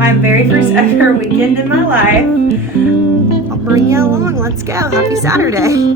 my very first ever weekend in my life. I'll bring you along. Let's go. Happy Saturday.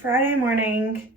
Friday morning.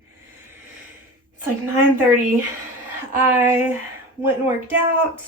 It's like 9:30. I went and worked out,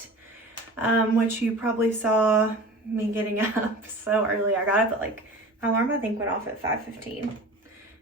which you probably saw me getting up so early. I got up at like, my alarm I think went off at 5:15.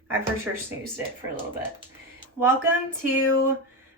I for sure snoozed it for a little bit. Welcome to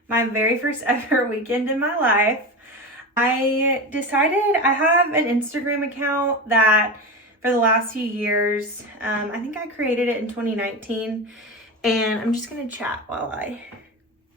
my very first ever weekend in my life. I decided I have an Instagram account that for the last few years, I think I created it in 2019, and I'm just gonna chat while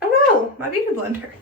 oh no, my beauty blender.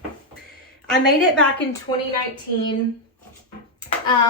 I made it back in 2019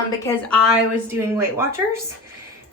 because I was doing Weight Watchers,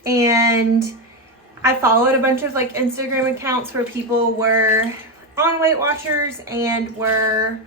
and I followed a bunch of like Instagram accounts where people were on Weight Watchers and were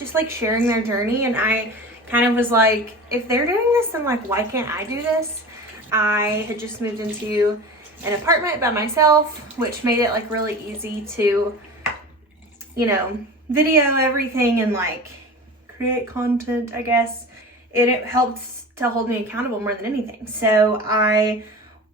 just like sharing their journey, and I kind of was like, if they're doing this, then like, why can't I do this? I had just moved into an apartment by myself, which made it like really easy to, you know, video everything and like create content, I guess. It helped to hold me accountable more than anything. So I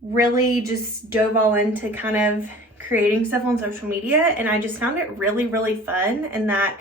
really just dove all into kind of creating stuff on social media, and I just found it really, really fun, and that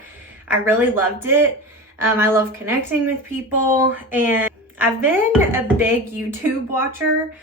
I really loved it. I love connecting with people, and I've been a big YouTube watcher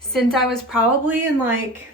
since I was probably in like,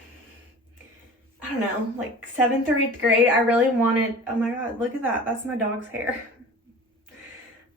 I don't know, like 7th or 8th grade. I really wanted, oh my God, look at that. That's my dog's hair.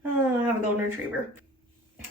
Oh, I have a golden retriever.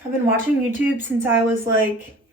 I've been watching YouTube since I was like,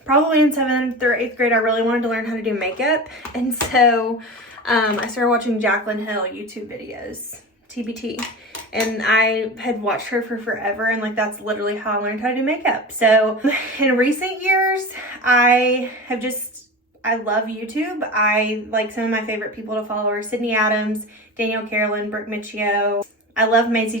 probably in 7th or 8th grade. I really wanted to learn how to do makeup. And so I started watching Jaclyn Hill YouTube videos, TBT. And I had watched her for forever, and like that's literally how I learned how to do makeup. So in recent years, I love YouTube. I like, some of my favorite people to follow are Sydney Adams, Danielle Carolyn, Brooke Michio. I love Macy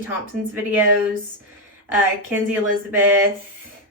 Thompson's videos, Kenzie Elizabeth.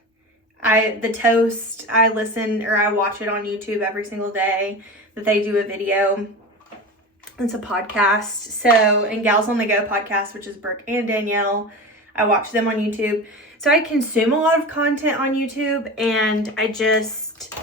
The Toast, I watch it on YouTube every single day that they do a video. It's a podcast. So, and Gals on the Go podcast, which is Brooke and Danielle. I watch them on YouTube. So I consume a lot of content on YouTube, and I just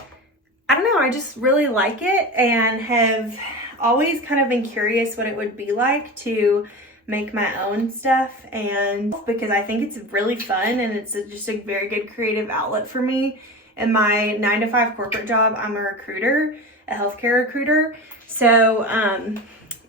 really like it, and have always kind of been curious what it would be like to make my own stuff, and because I think it's really fun, and it's just a very good creative outlet for me. In my 9-to-5 corporate job, I'm a recruiter, a healthcare recruiter. So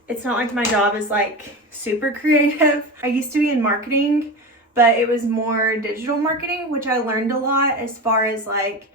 it's not like my job is like super creative. I used to be in marketing, but it was more digital marketing, which I learned a lot as far as like,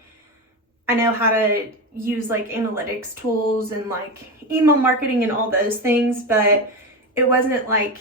I know how to use like analytics tools and like email marketing and all those things, but it wasn't like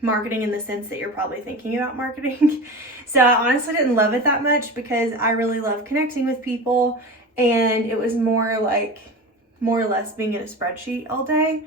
marketing in the sense that you're probably thinking about marketing. So I honestly didn't love it that much because I really love connecting with people, and it was more or less being in a spreadsheet all day.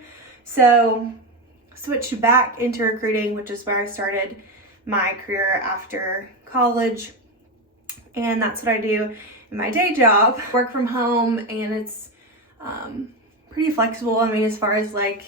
So switched back into recruiting, which is where I started my career after college. And that's what I do in my day job. Work from home, and it's pretty flexible. I mean, as far as like,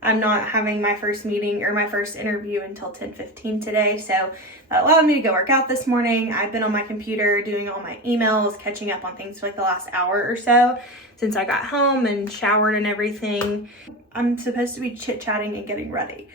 I'm not having my first meeting or my first interview until 10:15 today. So that allowed me to go work out this morning. I've been on my computer doing all my emails, catching up on things for like the last hour or so since I got home and showered and everything. I'm supposed to be chit-chatting and getting ready.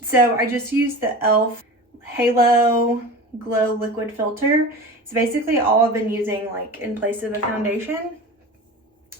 So I just used the e.l.f. Halo Glow Liquid Filter. It's basically all I've been using like in place of a foundation.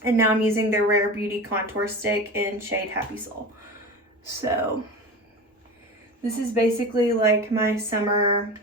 And now I'm using their Rare Beauty Contour Stick in shade Happy Soul. So this is basically like my summer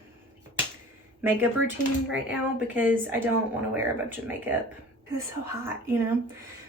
makeup routine right now, because I don't want to wear a bunch of makeup because it's so hot, you know.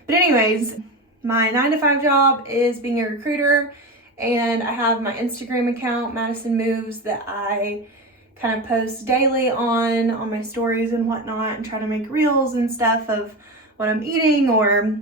But anyways, my 9-to-5 job is being a recruiter, and I have my Instagram account, Madison Moves, that I kind of post daily on my stories and whatnot, and try to make reels and stuff of what I'm eating or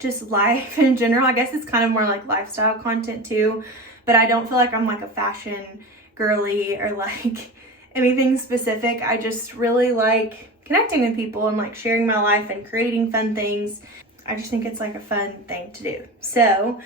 just life in general. I guess it's kind of more like lifestyle content too, but I don't feel like I'm like a fashion girly or like anything specific. I just really like connecting with people and like sharing my life and creating fun things. I just think it's like a fun thing to do. So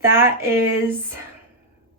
that is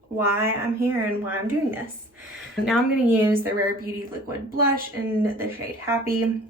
why I'm here and why I'm doing this. Now I'm going to use the Rare Beauty Liquid Blush in the shade Happy.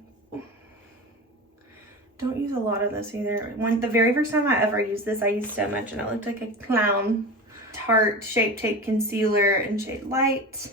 Don't use a lot of this either. The very first time I ever used this, I used so much and I looked like a clown. Tarte Shape Tape Concealer in shade Light.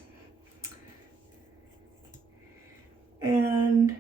And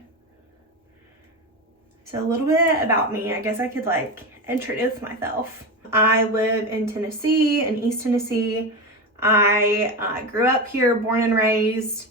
so a little bit about me. I guess I could like introduce myself. I live in Tennessee, in East Tennessee. I grew up here, born and raised.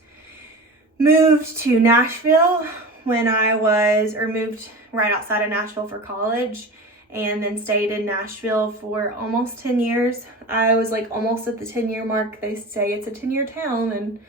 Moved to Nashville moved right outside of Nashville for college, and then stayed in Nashville for almost 10 years. I was like almost at the 10-year mark. They say it's a 10-year town,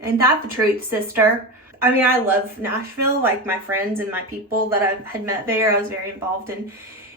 and that's the truth, sister. I mean, I love Nashville, like my friends and my people that I had met there. I was very involved in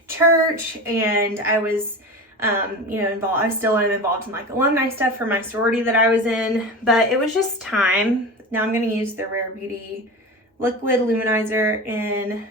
church, and I was I still am involved in like alumni stuff for my sorority that I was in, but it was just time. Now I'm going to use the Rare Beauty Liquid Luminizer in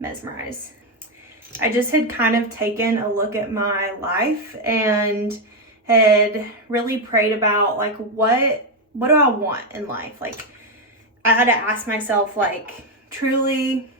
Mesmerize. I just had kind of taken a look at my life and had really prayed about like, what do I want in life? Like, I had to ask myself, like, truly,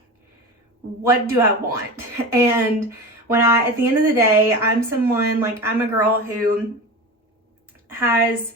what do I want? And at the end of the day, I'm a girl who has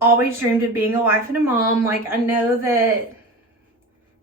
always dreamed of being a wife and a mom. Like, I know that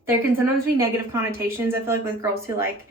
there can sometimes be negative connotations, I feel like, with girls who like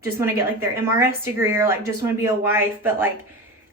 just want to get like their MRS degree or like just want to be a wife. But like,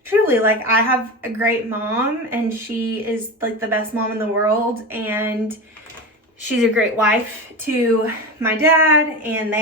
truly, like, I have a great mom, and she is like the best mom in the world, and she's a great wife to my dad, and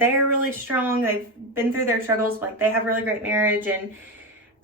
they're really strong. They've been through their struggles. Like, they have a really great marriage, and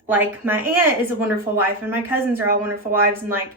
like, my aunt is a wonderful wife, and my cousins are all wonderful wives, and like,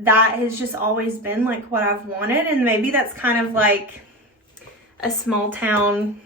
that has just always been like what I've wanted. And maybe that's kind of like a small town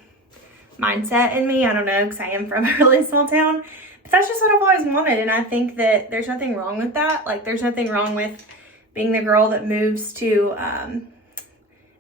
mindset in me. I don't know, because I am from a really small town, but that's just what I've always wanted. And I think that there's nothing wrong with that. Like, there's nothing wrong with being the girl that moves to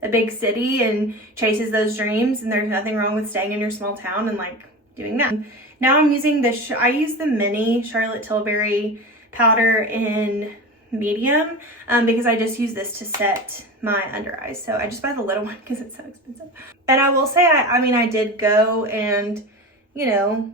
a big city and chases those dreams. And there's nothing wrong with staying in your small town and like doing that. Now I'm using I use the mini Charlotte Tilbury powder in medium because I just use this to set my under eyes. So I just buy the little one because it's so expensive. And I will say, I mean, I did go and, you know,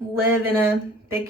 live in a big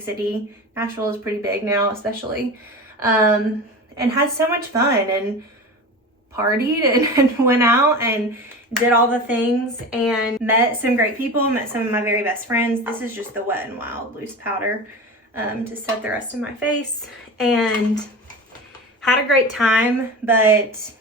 city. Nashville is pretty big now, especially, and had so much fun and partied and went out and did all the things and met some great people, met some of my very best friends. This is just the Wet n Wild loose powder to set the rest of my face, and had a great time. But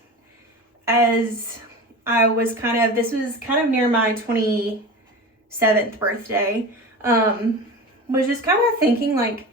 as I was this was kind of near my 27th birthday, was just kind of thinking like,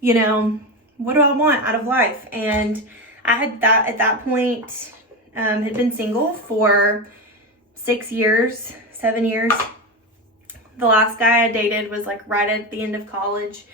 you know, what do I want out of life? And I had at that point, had been single for 7 years. The last guy I dated was like right at the end of college,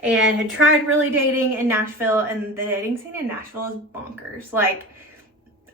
and had tried really dating in Nashville, and the dating scene in Nashville is bonkers. Like,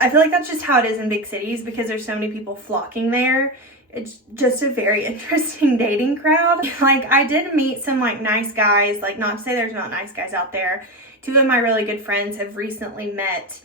I feel like that's just how it is in big cities because there's so many people flocking there. It's just a very interesting dating crowd. Like, I did meet some like nice guys, like, not to say there's not nice guys out there. Two of my really good friends have recently met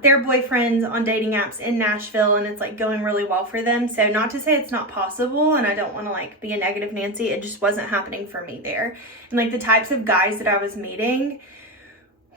their boyfriends on dating apps in Nashville, and it's like going really well for them. So not to say it's not possible, and I don't want to like be a negative Nancy, it just wasn't happening for me there. And like the types of guys that I was meeting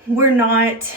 were not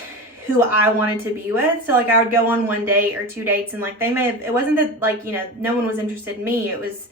who I wanted to be with. So like I would go on 1 date or 2 dates, and like it wasn't that like, you know, no one was interested in me. It was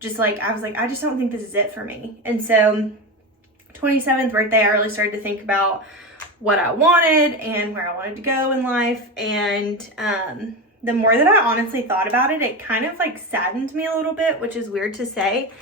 just like, I was like, I just don't think this is it for me. And so 27th birthday, I really started to think about what I wanted and where I wanted to go in life. And the more that I honestly thought about it, it kind of like saddened me a little bit, which is weird to say.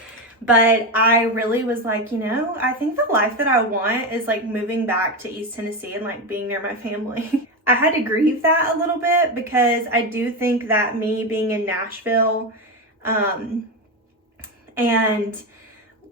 But I really was like, you know, I think the life that I want is like moving back to East Tennessee and like being near my family. I had to grieve that a little bit because I do think that me being in Nashville and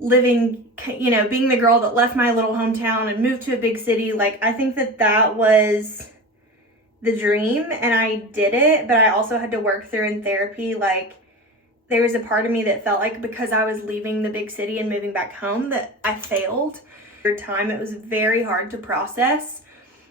living, you know, being the girl that left my little hometown and moved to a big city, like I think that was the dream, and I did it. But I also had to work through in therapy, like, there was a part of me that felt like because I was leaving the big city and moving back home that I failed. For a time, it was very hard to process.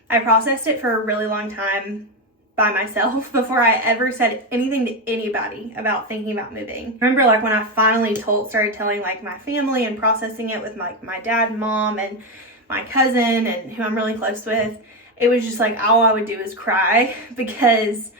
I processed it for a really long time by myself before I ever said anything to anybody about thinking about moving. I remember like when I finally started telling like my family and processing it with my dad and mom and my cousin and who I'm really close with, it was just like all I would do is cry because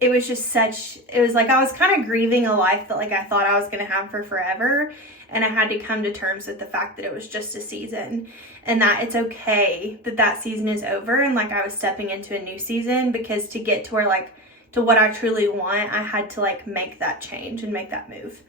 it was just it was like I was kind of grieving a life that like I thought I was going to have for forever. And I had to come to terms with the fact that it was just a season and that it's okay that season is over. And like I was stepping into a new season, because to get to where like to what I truly want, I had to like make that change and make that move.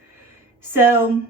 So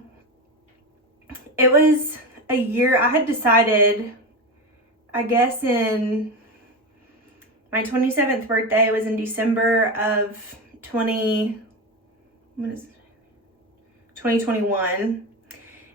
it was a year. I had decided, I guess in my 27th birthday was in December of 2021.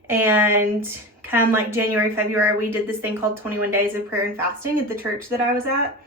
And come like January, February, we did this thing called 21 Days of Prayer and Fasting at the church that I was at.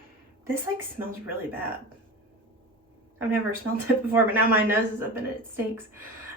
This like smells really bad. I've never smelled it before, but now my nose is up and it stinks.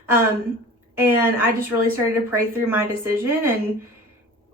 And I just really started to pray through my decision, and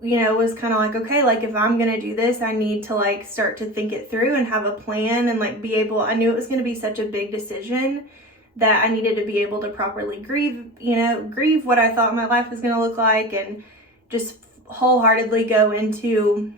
you know, was kind of like, okay, like if I'm going to do this, I need to like start to think it through and have a plan and like be able, I knew it was going to be such a big decision that I needed to be able to properly grieve what I thought my life was going to look like, and just wholeheartedly go into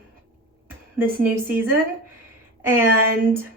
this new season. And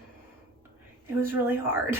it was really hard.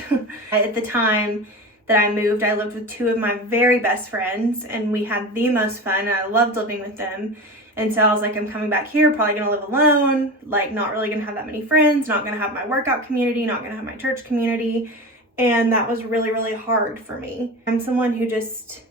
At the time that I moved, I lived with two of my very best friends, and we had the most fun. I loved living with them. And so I was like, I'm coming back here, probably gonna live alone, like not really gonna have that many friends, not gonna have my workout community, not gonna have my church community. And that was really, really hard for me. I'm someone who just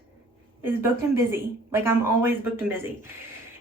is booked and busy. Like I'm always booked and busy.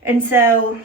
And so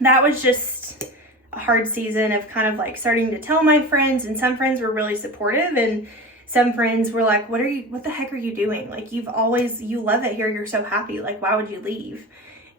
that was just a hard season of kind of like starting to tell my friends, and some friends were really supportive, and some friends were like, what the heck are you doing? Like you love it here. You're so happy. Like, why would you leave?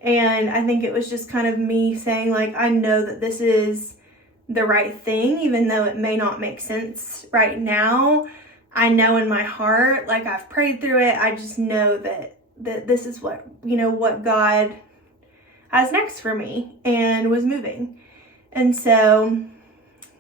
And I think it was just kind of me saying like, I know that this is the right thing, even though it may not make sense right now. I know in my heart, like I've prayed through it, I just know that this is what, you know, what God has next for me, and was moving. And so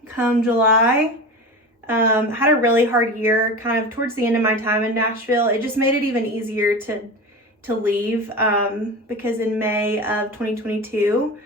come July, had a really hard year kind of towards the end of my time in Nashville. It just made it even easier to leave, because in May of 2022,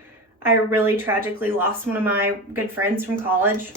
I really tragically lost one of my good friends from college,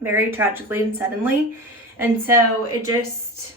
very tragically and suddenly. And so it just,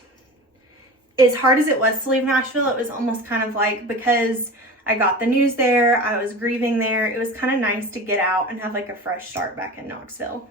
as hard as it was to leave Nashville, it was almost kind of like, because I got the news there, I was grieving there, it was kind of nice to get out and have like a fresh start back in Knoxville.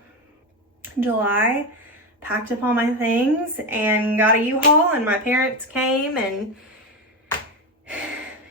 In July, packed up all my things and got a U-Haul, and my parents came and,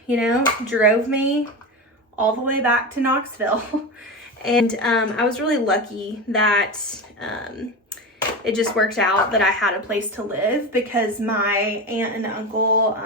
you know, drove me all the way back to Knoxville. And I was really lucky that it just worked out that I had a place to live, because my aunt and uncle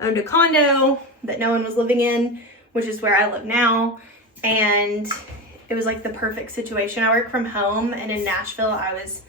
owned a condo that no one was living in, which is where I live now. And it was like the perfect situation. I work from home, and in Nashville, I was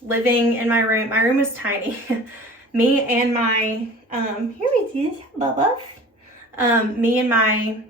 living in my room. My room was tiny. Me and my, here it is, Bubba. Me and my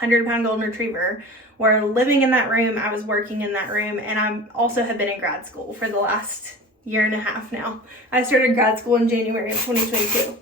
100-pound golden retriever were living in that room. I was working in that room, and I also have been in grad school for the last year and a half now. I started grad school in January of 2022.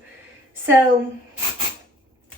So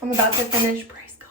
I'm about to finish, praise God.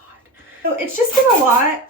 So it's just been a lot,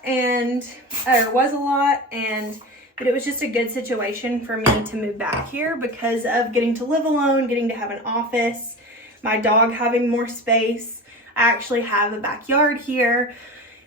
but it was just a good situation for me to move back here because of getting to live alone, getting to have an office, my dog having more space. I actually have a backyard here.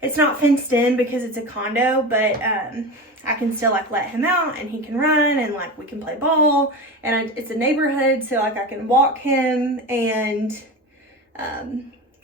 It's not fenced in because it's a condo, but I can still like let him out and he can run, and like we can play ball, and it's a neighborhood, so like I can walk him, and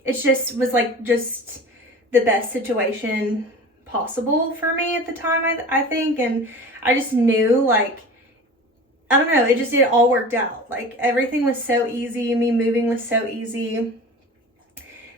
it just was like just the best situation possible for me at the time, I think. And I just knew, like, I don't know, it all worked out. Like everything was so easy. Me moving was so easy.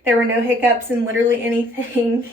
There were no hiccups in literally anything.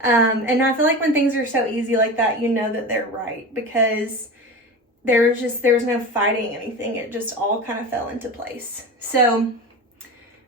And I feel like when things are so easy like that, you know that they're right, because there was no fighting anything. It just all kind of fell into place. So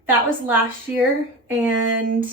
that was last year, and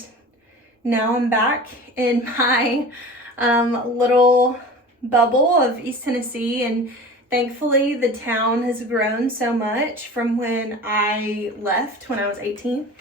now I'm back in my little bubble of East Tennessee, and thankfully the town has grown so much from when I left when I was 18.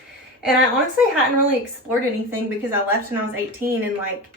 And I honestly hadn't really explored anything because I left when I was 18, and like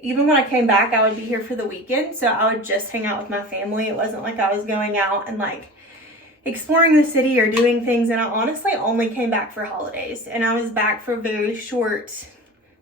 even when I came back, I would be here for the weekend, so I would just hang out with my family. It wasn't like I was going out and like exploring the city or doing things. And I honestly only came back for holidays, and I was back for a very short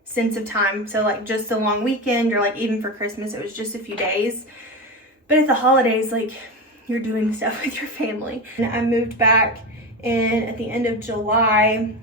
sense of time. So like just a long weekend, or like even for Christmas, it was just a few days. But at the holidays, like you're doing stuff with your family. And I moved back at the end of July,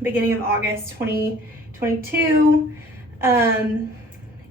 beginning of August 2022.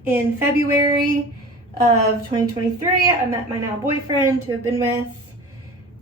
In February of 2023, I met my now boyfriend, who I've been with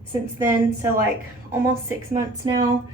since then, so like almost 6 months now,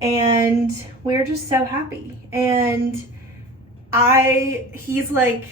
and we're just so happy. And he's like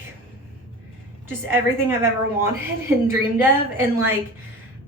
just everything I've ever wanted and dreamed of, and like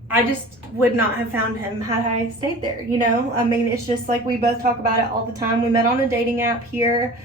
I just would not have found him had I stayed there, you know? I mean, it's just like we both talk about it all the time. We met on a dating app here.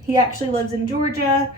He actually lives in Georgia,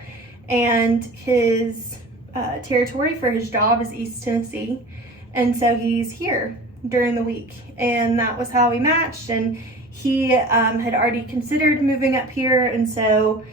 and his territory for his job is East Tennessee. And so he's here during the week, and that was how we matched. And he had already considered moving up here, and so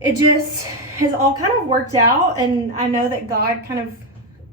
it just has all kind of worked out. And I know that God kind of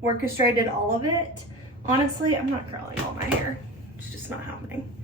orchestrated all of it. Honestly, I'm not curling all my hair. It's just not happening.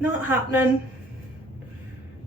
Not happening.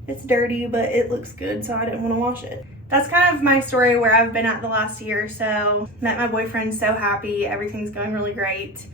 It's dirty, but it looks good, so I didn't want to wash it. That's kind of my story where I've been at the last year. So met my boyfriend, so happy. Everything's going really great.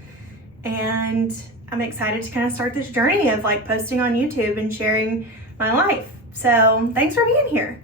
And I'm excited to kind of start this journey of like posting on YouTube and sharing my life. So thanks for being here.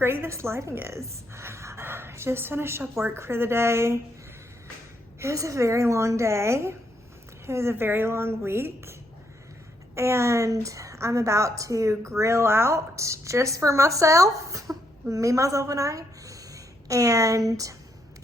great this lighting is. Just finished up work for the day. It was a very long day. It was a very long week. And I'm about to grill out just for myself, me, myself, and I, and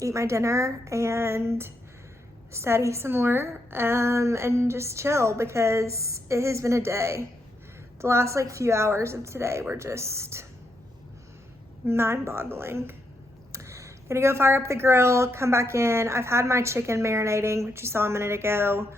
eat my dinner and study some more and just chill because it has been a day. The last like few hours of today were just mind-boggling. Gonna go fire up the grill, come back in. I've had my chicken marinating, which you saw a minute ago,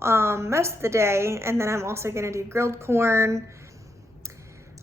most of the day, and then I'm also gonna do grilled corn.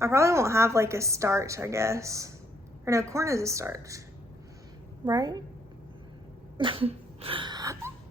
I probably won't have like a starch, I guess. Or no, corn is a starch, right?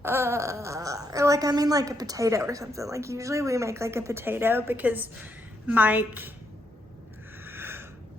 Like I mean like a potato or something. Like usually we make like a potato because Mike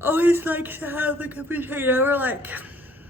always likes to have like a potato or like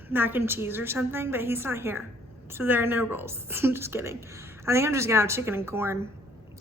mac and cheese or something, but he's not here. So there are no rolls. I'm just kidding. I think I'm just gonna have chicken and corn.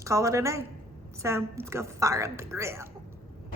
Call it a day. So let's go fire up the grill.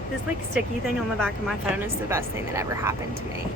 This like sticky thing on the back of my phone is the best thing that ever happened to me.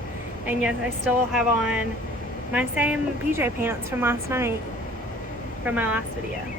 And yes, I still have on my same PJ pants from last night, from my last video.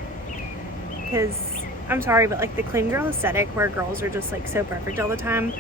Because I'm sorry, but like the clean girl aesthetic where girls are just like so perfect all the time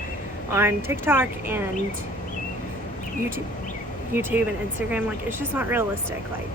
on TikTok and YouTube and Instagram, like it's just not realistic. Like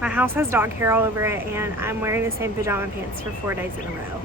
my house has dog hair all over it and I'm wearing the same pajama pants for 4 days in a row.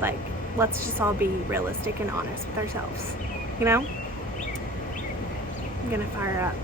Like, let's just all be realistic and honest with ourselves, you know? I'm gonna fire up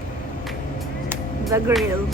the grill.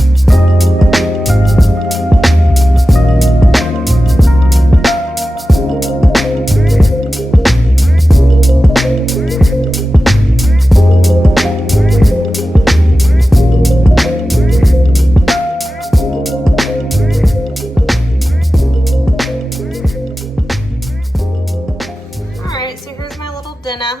Dinner.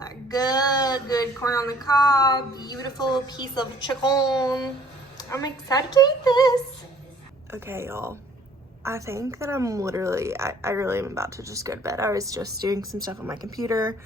That good corn on the cob, beautiful piece of chicken. I'm excited to eat this. Okay, y'all. I think that I'm literally, I really am about to just go to bed. I was just doing some stuff on my computer,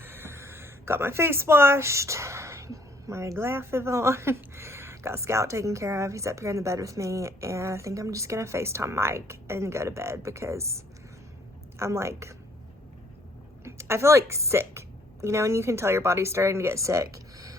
got my face washed, my glasses on, got Scout taken care of. He's up here in the bed with me, and I think I'm just gonna FaceTime Mike and go to bed because I'm like, I feel like sick, you know, and you can tell your body's starting to get sick.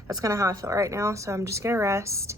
That's kind of how I feel right now. So I'm just gonna rest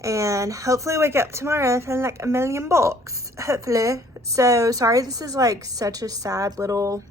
and hopefully wake up tomorrow feeling like $1,000,000, hopefully. So sorry, this is like such a sad little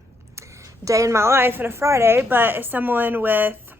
day in my life on a Friday, but as someone with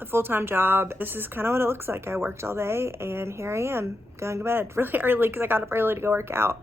a full-time job, this is kind of what it looks like. I worked all day and here I am going to bed really early because I got up early to go work out.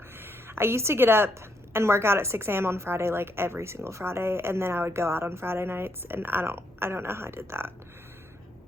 I used to get up and work out at 6 a.m. on Friday, like every single Friday, and then I would go out on Friday nights, and I don't know how I did that.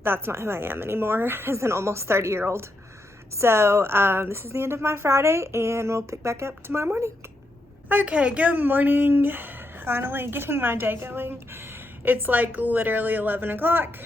That's not who I am anymore as an almost 30-year-old. So this is the end of my Friday, and we'll pick back up tomorrow morning. Okay, good morning. Finally getting my day going. It's like literally 11 o'clock.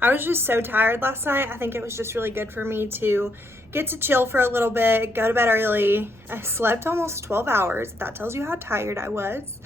I was just so tired last night. I think it was just really good for me to get to chill for a little bit, go to bed early. I slept almost 12 hours. That tells you how tired I was.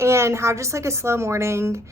And have just like a slow morning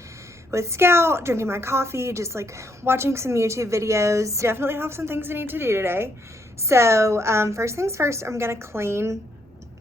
with Scout, drinking my coffee, just like watching some YouTube videos. Definitely have some things I need to do today. So first things first, I'm gonna clean.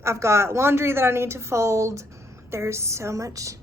I've got laundry that I need to fold. There's so much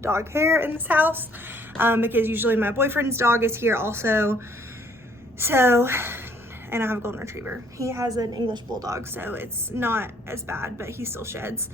dog hair in this house because usually my boyfriend's dog is here also. So, and I have a golden retriever. He has an English bulldog, so it's not as bad, but he still sheds.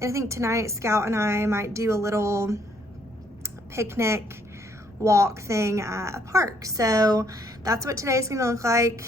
And I think tonight Scout and I might do a little picnic walk thing at a park. So that's what today's gonna look like.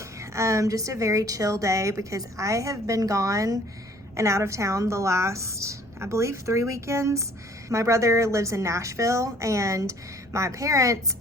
Just a very chill day because I have been gone and out of town the last, I believe, 3 weekends. My brother lives in Nashville and my parents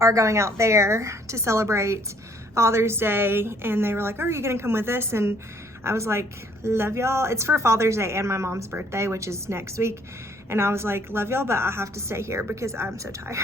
are going out there to celebrate Father's Day, and they were like, oh, are you gonna come with us? And I was like, love y'all. It's for Father's Day and my mom's birthday, which is next week. And I was like, love y'all, but I have to stay here because I'm so tired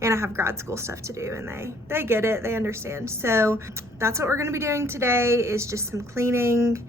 and I have grad school stuff to do, and they get it, they understand. So that's what we're gonna be doing today, is just some cleaning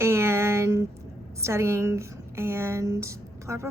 and studying and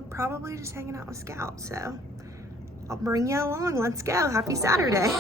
probably just hanging out with Scout. So I'll bring you along. Let's go. Happy Saturday.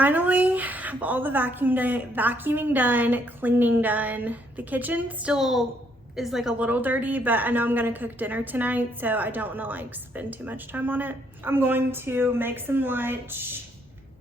finally have all the vacuuming done, cleaning done. The kitchen still is like a little dirty, but I know I'm gonna cook dinner tonight, so I don't wanna like spend too much time on it. I'm going to make some lunch,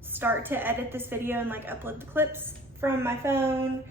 start to edit this video and like upload the clips from my phone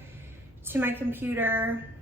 to my computer,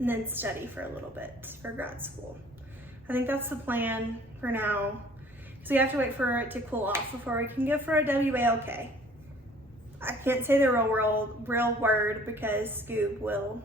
and then study for a little bit for grad school. I think that's the plan for now. So we have to wait for it to cool off before we can go for a WALK. I can't say the real word because Scoob will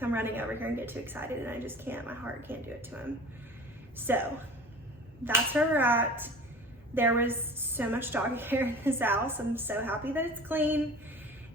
come running over here and get too excited, and I just can't, my heart can't do it to him. So that's where we're at. There was so much dog hair in this house. I'm so happy that it's clean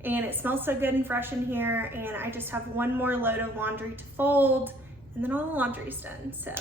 and it smells so good and fresh in here. And I just have one more load of laundry to fold and then all the laundry's done. So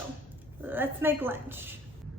let's make lunch.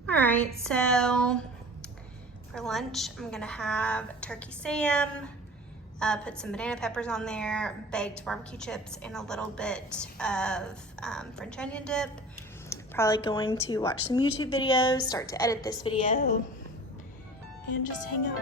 All right, so for lunch, I'm gonna have turkey Sam, put some banana peppers on there, baked barbecue chips, and a little bit of French onion dip. Probably going to watch some YouTube videos, start to edit this video, and just hang out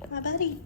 with my buddy.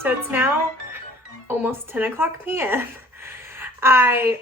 So it's now almost 10 o'clock p.m. I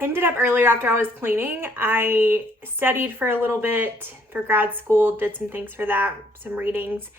ended up earlier after I was cleaning. I studied for a little bit for grad school, did some things for that, some readings,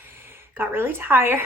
got really tired,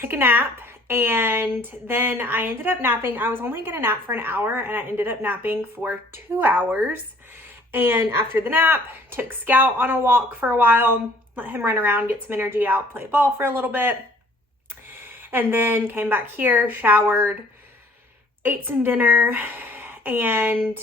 took a nap, and then I ended up napping. I was only gonna nap for an hour and I ended up napping for 2 hours. And after the nap, took Scout on a walk for a while, let him run around, get some energy out, play ball for a little bit. And then came back here, showered, ate some dinner, and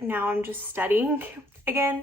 now I'm just studying again.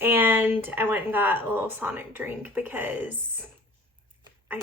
And I went and got a little Sonic drink because I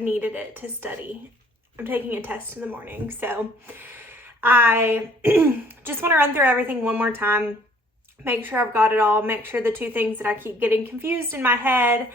needed it to study. I'm taking a test in the morning, so I just want to run through everything one more time, make sure I've got it all, make sure the two things that I keep getting confused in my head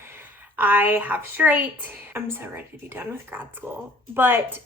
I have straight. I'm so ready to be done with grad school. But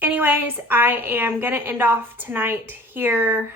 anyways, I am gonna end off tonight here,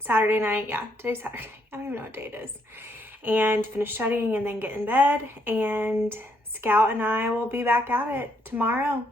Saturday night. Yeah, today's Saturday. I don't even know what day it is. And finish studying and then get in bed. And Scout and I will be back at it tomorrow,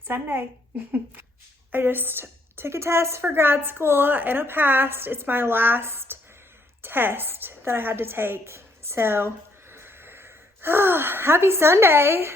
Sunday. I just took a test for grad school and I passed. It's my last test that I had to take. So, happy Sunday.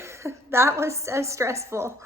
That was so stressful.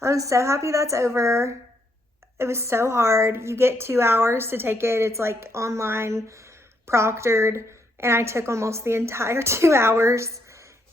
I'm so happy that's over. It was so hard. You get 2 hours to take it. It's like online proctored. And I took almost the entire 2 hours.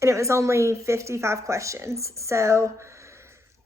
And it was only 55 questions. So,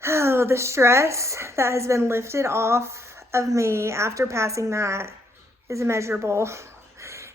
the stress that has been lifted off of me after passing that is immeasurable.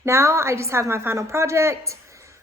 Now I just have my final project,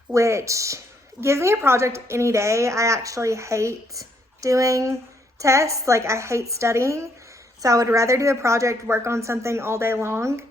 which give me a project any day. I actually hate doing tests. Like, I hate studying. So I would rather do a project, work on something all day long.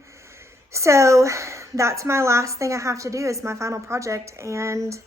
So that's my last thing I have to do is my final project, and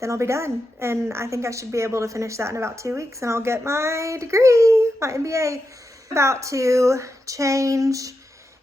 then I'll be done. And I think I should be able to finish that in about 2 weeks and I'll get my degree, my MBA. About to change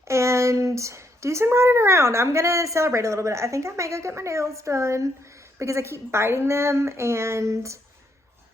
and do some running around. I'm gonna celebrate a little bit. I think I may go get my nails done because I keep biting them, and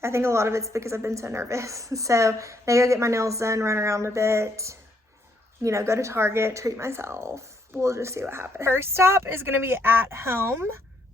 I think a lot of it's because I've been so nervous. So maybe go get my nails done, run around a bit, you know, go to Target, treat myself. We'll just see what happens. First stop is gonna be at home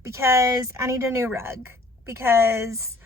because I need a new rug because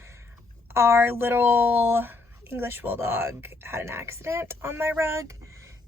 our little English bulldog had an accident on my rug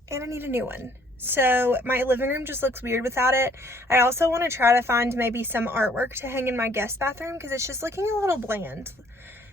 and I need a new one. So my living room just looks weird without it. I also want to try to find maybe some artwork to hang in my guest bathroom because it's just looking a little bland.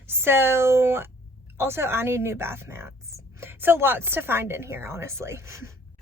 So also I need new bath mats. So lots to find in here, honestly.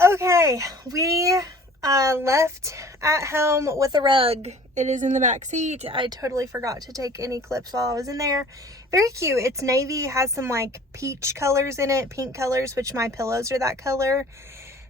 Okay, we left at home with a rug. It is in the back seat. I totally forgot to take any clips while I was in there. Very cute. It's navy, has some like peach colors in it, pink colors, which my pillows are that color.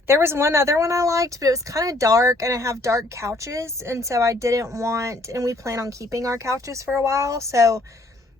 There was one other one I liked, but it was kind of dark, and I have dark couches, and so I didn't want, and we plan on keeping our couches for a while, so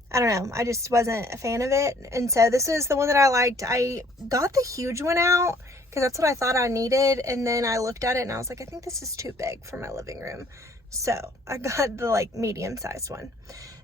I don't know, I just wasn't a fan of it, and so this is the one that I liked. I got the huge one out, because that's what I thought I needed, and then I looked at it, and I was like, I think this is too big for my living room, so I got the, like, medium-sized one.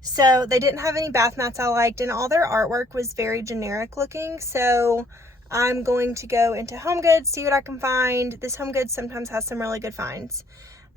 So they didn't have any bath mats I liked, and all their artwork was very generic looking, so I'm going to go into HomeGoods, see what I can find. This HomeGoods sometimes has some really good finds.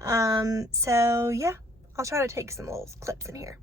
So yeah, I'll try to take some little clips in here.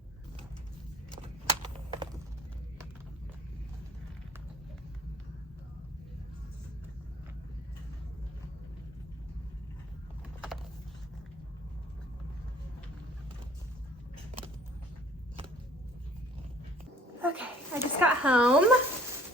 Okay, I just got home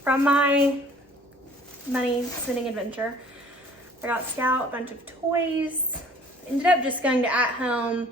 from my money spending adventure. I got Scout a bunch of toys. Ended up just going to At Home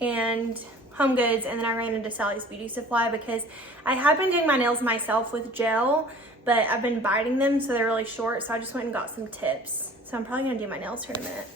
and HomeGoods, and then I ran into Sally's Beauty Supply because I had been doing my nails myself with gel, but I've been biting them so they're really short, so I just went and got some tips. So I'm probably gonna do my nails here in a minute.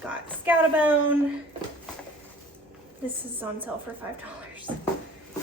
Got Scout-A-Bone. This is on sale for $5.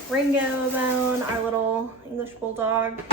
Ringo-A-Bone, our little English Bulldog.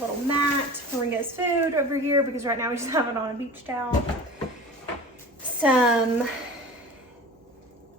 Little mat for Ringo's food over here because right now we just have it on a beach towel. Some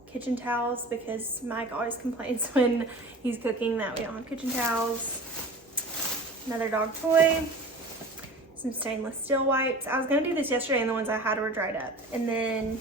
kitchen towels because Mike always complains when he's cooking that we don't have kitchen towels. Another dog toy. Some stainless steel wipes. I was gonna do this yesterday and the ones I had were dried up. And then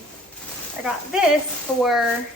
I got this for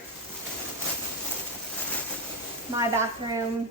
my bathroom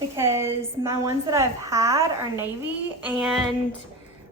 because my ones that I've had are navy and,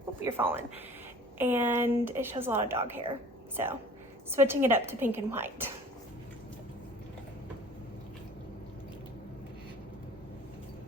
oh, you're falling, and it shows a lot of dog hair. So switching it up to pink and white.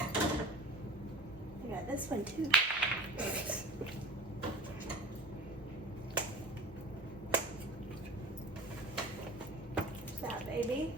I got this one too. That baby.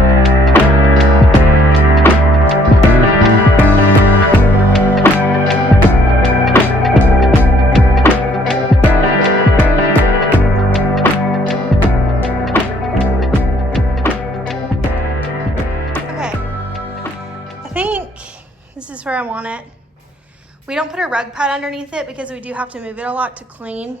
We don't put a rug pad underneath it because we do have to move it a lot to clean.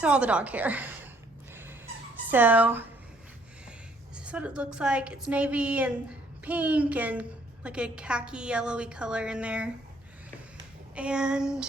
So all the dog hair. So this is what it looks like. It's navy and pink and like a khaki yellowy color in there. And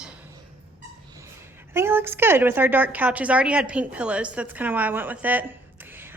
I think it looks good with our dark couches. I already had pink pillows, so that's kind of why I went with it.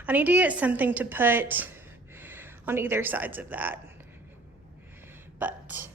I need to get something to put on either sides of that. But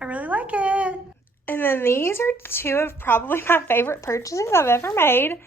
I really like it. And then these are two of probably my favorite purchases I've ever made.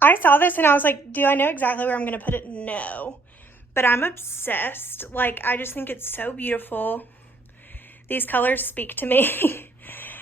I saw this and I was like, do I know exactly where I'm gonna put it? No. But I'm obsessed. Like, I just think it's so beautiful. These colors speak to me.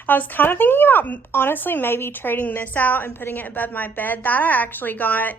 I was kind of thinking about, honestly, maybe trading this out and putting it above my bed. That I actually got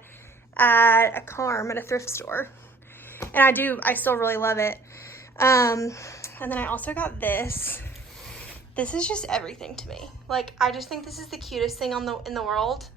at a Carm at a thrift store. And I still really love it. And then I also got this. This is just everything to me. Like, I just think this is the cutest thing in the world.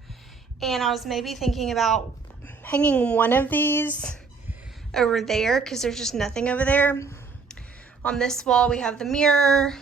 And I was maybe thinking about hanging one of these over there because there's just nothing over there. On this wall, we have the mirror,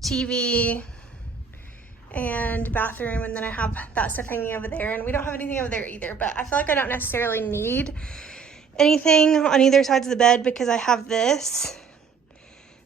TV, and bathroom, and then I have that stuff hanging over there. And we don't have anything over there either, but I feel like I don't necessarily need anything on either sides of the bed because I have this.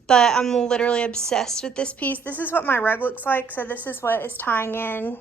But I'm literally obsessed with this piece. This is what my rug looks like. So this is what is tying in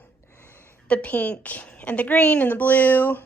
the pink and the green and the blue.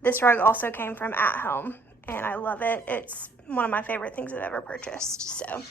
This rug also came from At Home and I love it. It's one of my favorite things I've ever purchased. So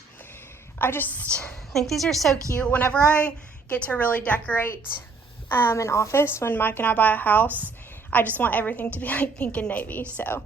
I just think these are so cute. Whenever I get to really decorate an office, when Mike and I buy a house, I just want everything to be like pink and navy. So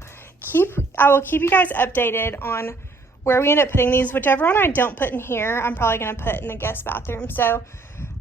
I will keep you guys updated on where we end up putting these. Whichever one I don't put in here, I'm probably going to put in the guest bathroom. So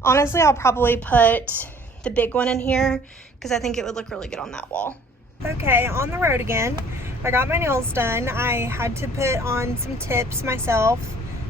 honestly, I'll probably put the big one in here because I think it would look really good on that wall. Okay, on the road again. I got my nails done. I had to put on some tips myself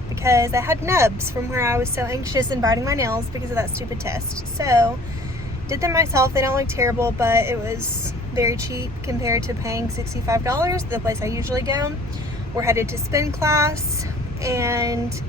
because I had nubs from where I was so anxious in biting my nails because of that stupid test. So did them myself. They don't look terrible, but it was very cheap compared to paying $65 at the place I usually go. We're headed to spin class, and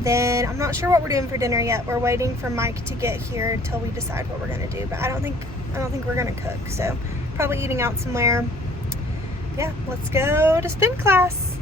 then I'm not sure what we're doing for dinner yet. We're waiting for Mike to get here until we decide what we're gonna do, but I don't think we're gonna cook, so probably eating out somewhere. Yeah, let's go to spin class.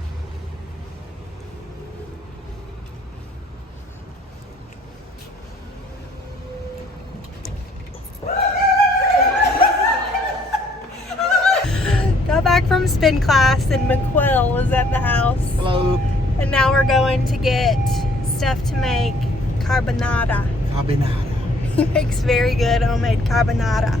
Got back from spin class and McQuill was at the house. Hello. And now we're going to get stuff to make carbonara. Carbonara. He makes very good homemade carbonara.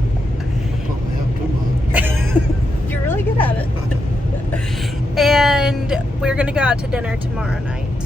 You're really good at it. And we're gonna go out to dinner tomorrow night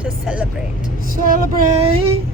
to celebrate. Celebrate.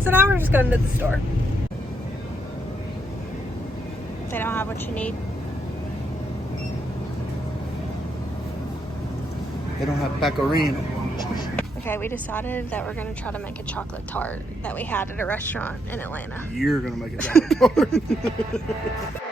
So now we're just going to the store. They don't have what you need. They don't have pecorino. Okay, we decided that we're gonna try to make a chocolate tart that we had at a restaurant in Atlanta. You're gonna make a chocolate tart.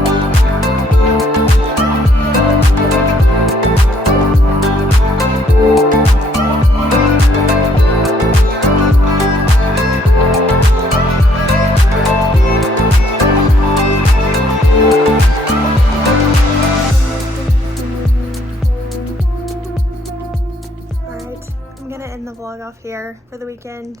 end the vlog off here for the weekend.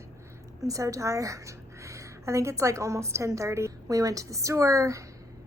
I'm so tired. I think it's like almost 10:30. We went to the store,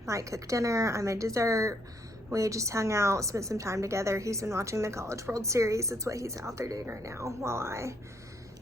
Mike cooked dinner, I made dessert. We just hung out, spent some time together. He's been watching the College World Series. That's what he's out there doing right now while I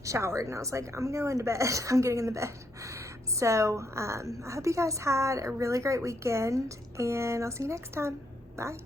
showered. And I was like, I'm going to bed. I'm getting in the bed. So I hope you guys had a really great weekend, and I'll see you next time. Bye.